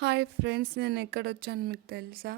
Hi friends, నేను ఎక్కడొచ్చాను మీకు తెలుసా?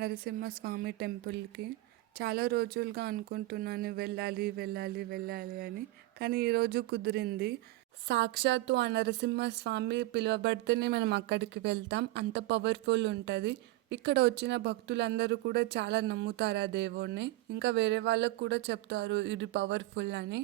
నరసింహస్వామి టెంపుల్కి. చాలా రోజులుగా అనుకుంటున్నాను వెళ్ళాలి వెళ్ళాలి వెళ్ళాలి అని, కానీ ఈరోజు కుదిరింది. సాక్షాత్తు ఆ నరసింహస్వామి పిలువబడితేనే మనం అక్కడికి వెళ్తాం, అంత పవర్ఫుల్ ఉంటుంది. ఇక్కడ వచ్చిన భక్తులందరూ కూడా చాలా నమ్ముతారు ఆ దేవుణ్ణి. ఇంకా వేరే వాళ్ళకు కూడా చెప్తారు ఇది పవర్ఫుల్ అని.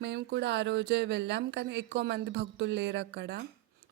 మేము కూడా ఆ రోజే వెళ్ళాం, కానీ ఎక్కువ మంది భక్తులు లేరు అక్కడ.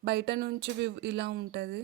బయట నుంచి ఇలా ఉంటుంది.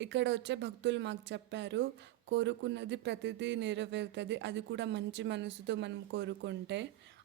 ఇక్కడ వచ్చే భక్తులు మాకు చెప్పారు, కోరుకున్నది ప్రతిదీ నెరవేరుతుంది, అది కూడా మంచి మనసుతో మనం కోరుకుంటే.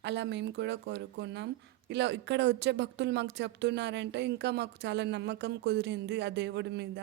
అలా మేము కూడా కోరుకున్నాం. ఇలా ఇక్కడ వచ్చే భక్తులు మాకు చెప్తున్నారంటే ఇంకా మాకు చాలా నమ్మకం కుదిరింది ఆ దేవుడి మీద.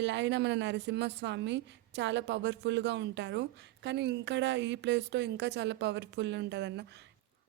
ఎలా అయినా మన నరసింహస్వామి చాలా పవర్ఫుల్గా ఉంటారు, కానీ ఇక్కడ ఈ ప్లేస్లో ఇంకా చాలా పవర్ఫుల్ ఉంటుందన్న.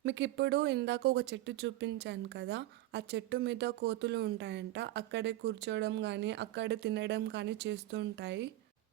మీకు ఇప్పుడు ఇందాక ఒక చెట్టు చూపించాను కదా, ఆ చెట్టు మీద కోతులు ఉంటాయంట. అక్కడే కూర్చోవడం కానీ అక్కడే తినడం కానీ చేస్తూ ఉంటాయి.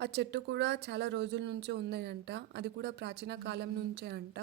ఆ చెట్టు కూడా చాలా రోజుల నుంచి ఉందంట, అది కూడా ప్రాచీన కాలం నుంచే అంట.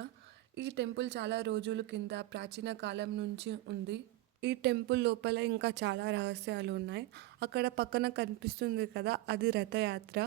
ఈ టెంపుల్ చాలా రోజుల కింద ప్రాచీన కాలం నుంచి ఉంది. ఈ టెంపుల్ లోపల ఇంకా చాలా రహస్యాలు ఉన్నాయి. అక్కడ పక్కన కనిపిస్తుంది కదా, అది రథయాత్ర.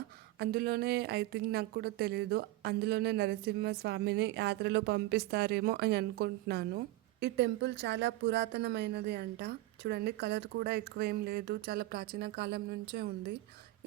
అందులోనే ఐ థింక్, నాకు కూడా తెలీదు, అందులోనే నరసింహస్వామిని యాత్రలో పంపిస్తారేమో అని అనుకుంటున్నాను. ఈ టెంపుల్ చాలా పురాతనమైనది అంట. చూడండి, కలర్ కూడా ఎక్కువ ఏం లేదు, చాలా ప్రాచీన కాలం నుంచే ఉంది.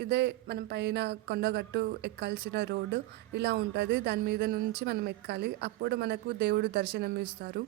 ఇదే మనం పైన కొండగట్టు ఎక్కాల్సిన రోడ్డు ఇలా ఉంటుంది. దాని మీద నుంచి మనం ఎక్కాలి, అప్పుడు మనకు దేవుడు దర్శనం ఇస్తారు.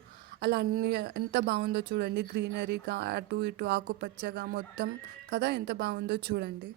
అలా అన్ని ఎంత బాగుందో చూడండి, గ్రీనరీగా అటు ఇటు ఆకుపచ్చగా మొత్తం కదా, ఎంత బాగుందో చూడండి.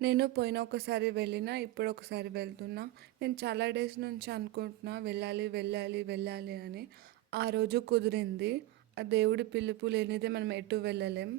నేను పోయిన ఒకసారి వెళ్ళినా, ఇప్పుడు ఒకసారి వెళ్తున్నా. నేను చాలా డేస్ నుంచి అనుకుంటున్నా వెళ్ళాలి వెళ్ళాలి వెళ్ళాలి అని. ఆ రోజు కుదిరింది. ఆ దేవుడి పిలుపు లేనిదే మనం ఎటు వెళ్ళలేం.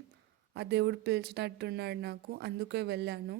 ఆ దేవుడు పిలిచినట్టున్నాడు నాకు, అందుకే వెళ్ళాను.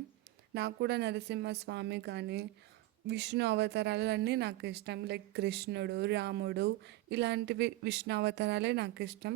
నాకు కూడా నరసింహస్వామి కానీ విష్ణు అవతారాలు అన్నీ నాకు ఇష్టం. లైక్ కృష్ణుడు, రాముడు, ఇలాంటివి విష్ణు అవతారాలే నాకు ఇష్టం.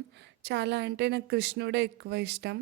చాలా అంటే నాకు కృష్ణుడే ఎక్కువ ఇష్టం.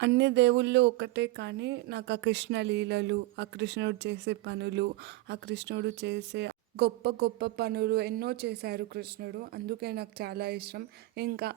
అన్ని దేవుళ్ళు ఒకటే, కానీ నాకు ఆ కృష్ణ లీలలు, ఆ కృష్ణుడు చేసే పనులు, ఆ కృష్ణుడు చేసే గొప్ప గొప్ప పనులు ఎన్నో చేశారు కృష్ణుడు, అందుకే నాకు చాలా ఇష్టం. ఇంకా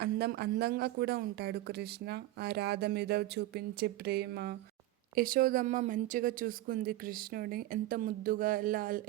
అందంగా కూడా ఉంటాడు కృష్ణ. ఆ రాధ మీద చూపించే ప్రేమ. యశోదమ్మ మంచిగా చూసుకుంది కృష్ణుడిని, ఎంత ముద్దుగా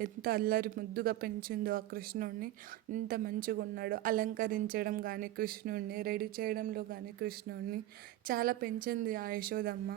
ఎంత అల్లరి ముద్దుగా పెంచిందో ఆ కృష్ణుడిని. ఎంత మంచిగా ఉన్నాడో, అలంకరించడం కానీ కృష్ణుడిని, రెడీ చేయడంలో కానీ కృష్ణుడిని చాలా పెంచింది ఆ యశోదమ్మ.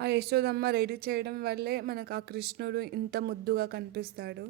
ఆ యశోదమ్మ రెడీ చేయడం వల్లే మనకు ఆ కృష్ణుడు ఇంత ముద్దుగా కనిపిస్తాడు.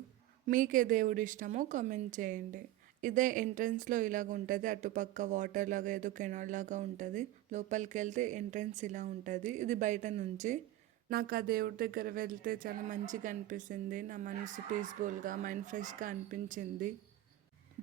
మీకే దేవుడు ఇష్టమో కామెంట్ చేయండి. ఇదే ఎంట్రన్స్లో ఇలాగ ఉంటుంది, అటుపక్క వాటర్ లాగా ఏదో కెనాల్ లాగా ఉంటుంది. లోపలికి వెళ్తే ఎంట్రన్స్ ఇలా ఉంటుంది. ఇది బయట నుంచి. నాకు ఆ దేవుడి దగ్గర వెళ్తే చాలా మంచిగా అనిపిస్తుంది. నా మనసు పీస్ఫుల్గా, మైండ్ ఫ్రెష్గా అనిపించింది.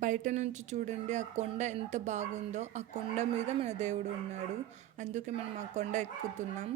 బయట నుంచి చూడండి ఆ కొండ ఎంత బాగుందో. ఆ కొండ మీద మన దేవుడు ఉన్నాడు, అందుకే మనం ఆ కొండ ఎక్కుతున్నాం.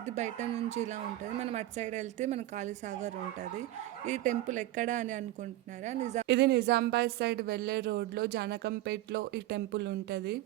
ఇది బయట నుంచి ఇలా ఉంటుంది. మనం అటు సైడ్ వెళ్తే మన కాళీసాగర్ ఉంటుంది. ఈ టెంపుల్ ఎక్కడ అని అనుకుంటున్నారా? ఇది నిజామాబాద్ సైడ్ వెళ్ళే రోడ్లో జానకంపేట్లో ఈ టెంపుల్ ఉంటుంది.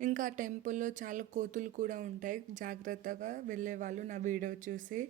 ఇంకా ఆ టెంపుల్లో చాలా కోతులు కూడా ఉంటాయి, జాగ్రత్తగా వెళ్ళే వాళ్ళు నా వీడియో చూసి.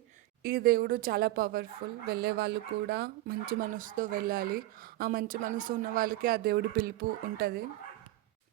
ఈ దేవుడు చాలా పవర్ఫుల్, వెళ్ళే వాళ్ళు కూడా మంచి మనసుతో వెళ్ళాలి. ఆ మంచి మనసు ఉన్న వాళ్ళకి ఆ దేవుడి పిలుపు ఉంటుంది.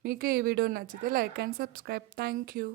మీకు ఈ వీడియో నచ్చితే like and subscribe. Thank you.